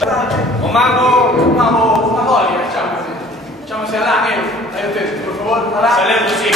Un mago, una bola, facciamoci. Facciamoci là, aiutami, per favore, là. Salerno sì.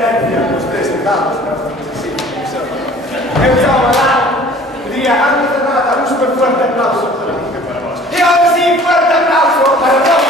Lo stesso, e usiamo là, diría, antes de nada, un super fuerte aplauso para mí. Y ahora sí, fuerte aplauso para todos.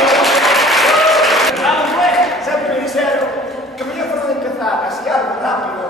Sempre dixeron que a mellor forma de empezar así algo rápido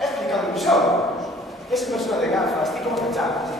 é explicando un xogo. Esa persona de gafas, ti como te chamas?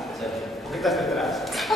O que estás detrás? É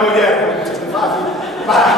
moi bien, é fácil. Bueno,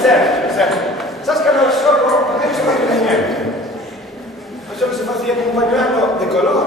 serio. Sabes que no xogo, non se fai niente. O xogo se facía con un pañuelo de color.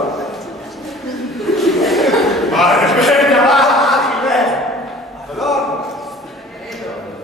Vale, venga, va, color.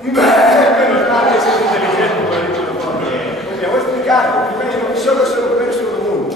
Menos mal que seas inteligente por ahí todo. Oye, voy a explicar. Primeiro, xogo é o primeiro xogo do mundo.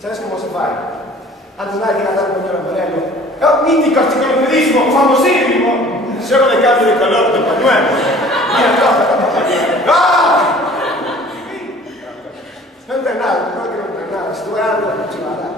Sabes como se fai? Antes nada que andar con pañuelo amarelo. É o mítico enciclopedismo, famosísimo xogo de cambio de color do pañuelo. Mira, toca. ¡Ah! Non ten nada, non ten nada. Se tu algo, non ci va a dar.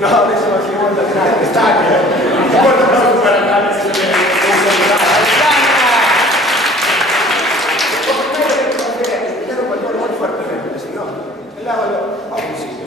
No, adesso non si monta nada. Está aquí. Guarda proprio per andare a vedere. Primero pañuelo muy fuertemente, si no, el agua a un sitio.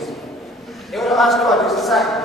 Y ahora vas tú a que se saca.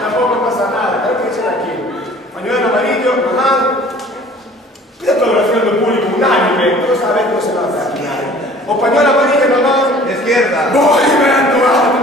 Tampoco pasa nada, claro que dicen aquí. Pañuelo amarillo, normal. Mira toda la oración del público, unánime. Todos saben cómo se nota. O pañuelo amarillo, normal. De izquierda. Movimiento,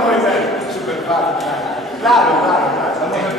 muy bien. Súper fácil, claro.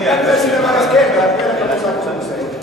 Entonces, si le van a la izquierda, mira que pasamos a un serio.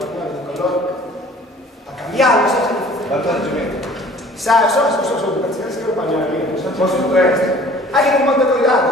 Pañuelo de color. A cambiarlo, ¿sabes? ¿Sabes? Son personas que lo pañuelo bien. Por supuesto. Hay que tener mucho cuidado.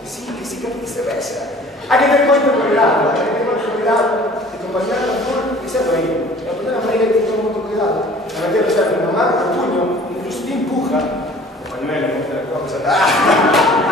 Que sí, que aquí se besa. Hay que tener mucho cuidado. El compañero azul, que se lo ahí. La persona amarilla tiene que tener mucho cuidado. La meterlo, o sea, con la mano, el puño, incluso te empuja. El pañuelo, no te la cosa.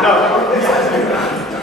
No,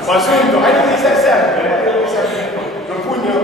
o asunto, hay que dizer sempre. El puño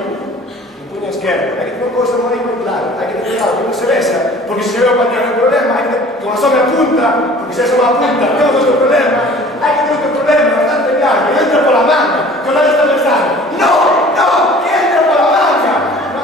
izquierdo. Hay que tener una cosa muy clara. Hay que tener cuidado, que no se besa. Porque si se ve el pañuelo el problema, hay que tener, como asome a punta, porque si asome a punta, no es el problema. Hay que tener otro problema, bastante claro, que entra por la manga, que nadie está pensando. ¡No! ¡Que entra por la manga! No,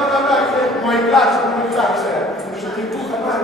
muy claro, o sea, incluso te empuja mal,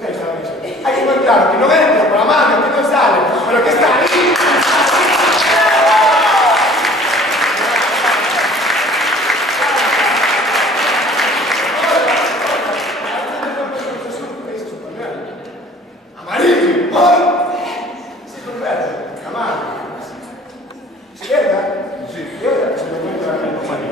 hay que tener claro que no entra por la manga, que no sale, pero que está ahí.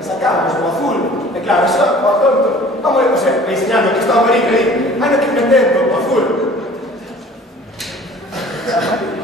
Sacamos o azul, e claro, eso, o tonto, vamos a ver, enseñando que está amarillo aí, hai no que metendo o azul.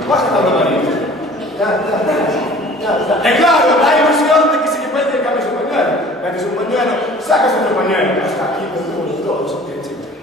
Vas sacando amarillo. Ya. E claro, da ilusión de que se que puede que cambies o pañuelo. Metes un pañuelo, sacas otro pañuelo. Hasta aquí con todos,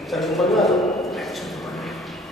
sacas un pañuelo, metes otro pañuelo.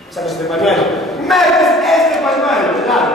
Sacas este pañuelo, metes este pañuelo, claro.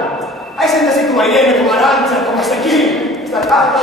Hai xente así como Irene, como Arancha, como Sequín. Chavales,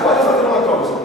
podes facer unha cousa.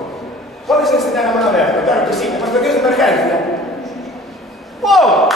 Podes enseñar a mano aberta, claro que sí, mas pequenos de emergencia. ¡Oh!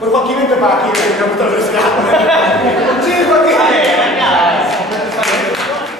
Por Joaquín, vente para aquí, que me gusta el rescate. Sí, Joaquín.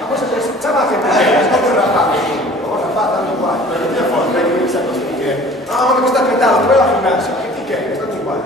Vamos a ver, chaval, que te hayas, no te rapaces. O rapaz, dame igual, pero no te forzes, hay que irse a costillar. No, que está apretado, te voy a la gimnasia. ¿Qué te quieres? No te igual.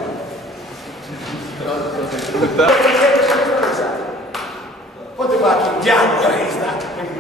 Ponte para aquí, ya, ahí está.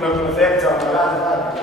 No conocer, chaval,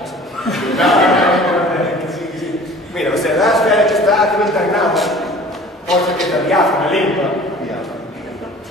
sí. Mira, o sea, das fe que está aquí internado. Forse que te diafana, limpa.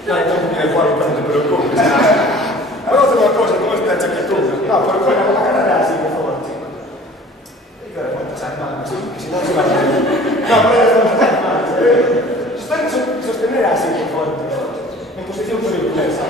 No, entonces me fuori, no te preocupes. Vamos a hacer una cosa, ¿cómo está chaquetuda? No, por fuera, la cara así, por favor. Hay que ver cuántas armas, que si no se va a hacer. No, pero ya estamos armas. Sostener así, por favor. En posición poliglesa.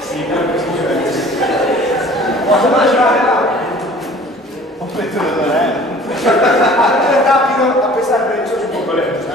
Sí, claro que sí. Vamos a llevar un pecho de dolor. Rápido, a pesar de eso, es un poco lento.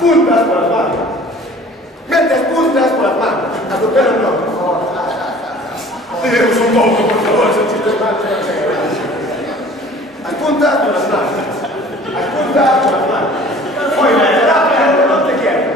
puntas por las manos. Metes puntas por las manos. A tu pelo no, por favor. Diremos un poco, por favor, esos chistes malos. Las puntas por las manos. Las puntas por las manos. Muy bien, rápido, no te quiero.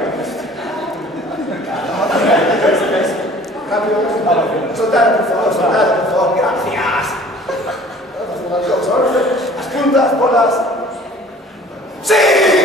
Rápido, soltar, por favor, gracias. Las puntas por las... ¡Sí!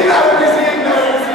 ¡Claro que sí! ¡Claro que sí!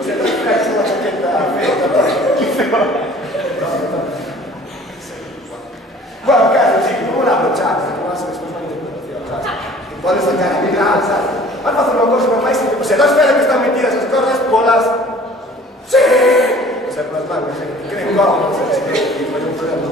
O sea, te traes una chaqueta fea. Bueno, caso, sí, como una brochata, que vas a después una interpretación, ¿sabes? Que puedes sacar a mi casa. Vamos a hacer una cosa más simple. O sea, no espera que están metidas esas cosas por las... ¡Sí! O sea, por las manos, que queden cómodos, o sea, si no hay un problema.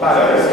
Vale, ahora sí.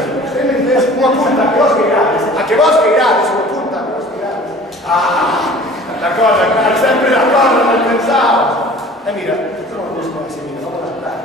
Una punta, que vos que grades. A que vos que grades, una punta, que vos que grades. Ah, d'accordo, claro, sempre d'accordo nel pensavo. Mira, tu non lo conosci, mira, vamos a andare.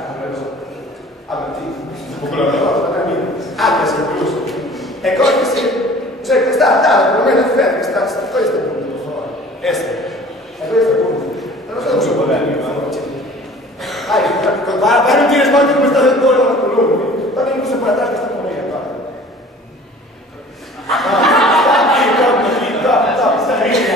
Allora, ti, anche se è giusto. E cosa si... Cioè, questa tale, per me è ferma, questo è il punto, per favore. Questo. E questo è il punto. Non lo so, non so governo, ma non c'è. Vai, non dire sbaglio come sta del cuore con la colonna. Guarda incluso per atrás che sta con me, guarda.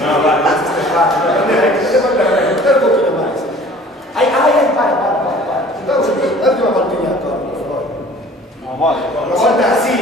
No, va, questo è facile. Un pochino más. Para. Date una voltilla a todo, por favor. Una volta así.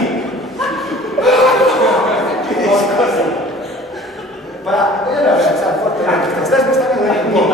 Para, voy a realizar fuertemente. Estás prestando de un poco.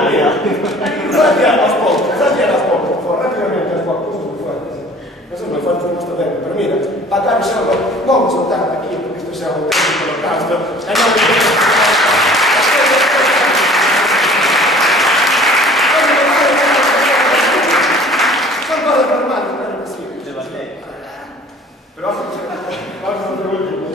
Rápidas poco, por favor, rápidamente las pocos, muy fuertes. No son muy fuertes, no está bien, pero mira, para acá, vamos a soltar aquí, porque esto es algo técnico, lo casto.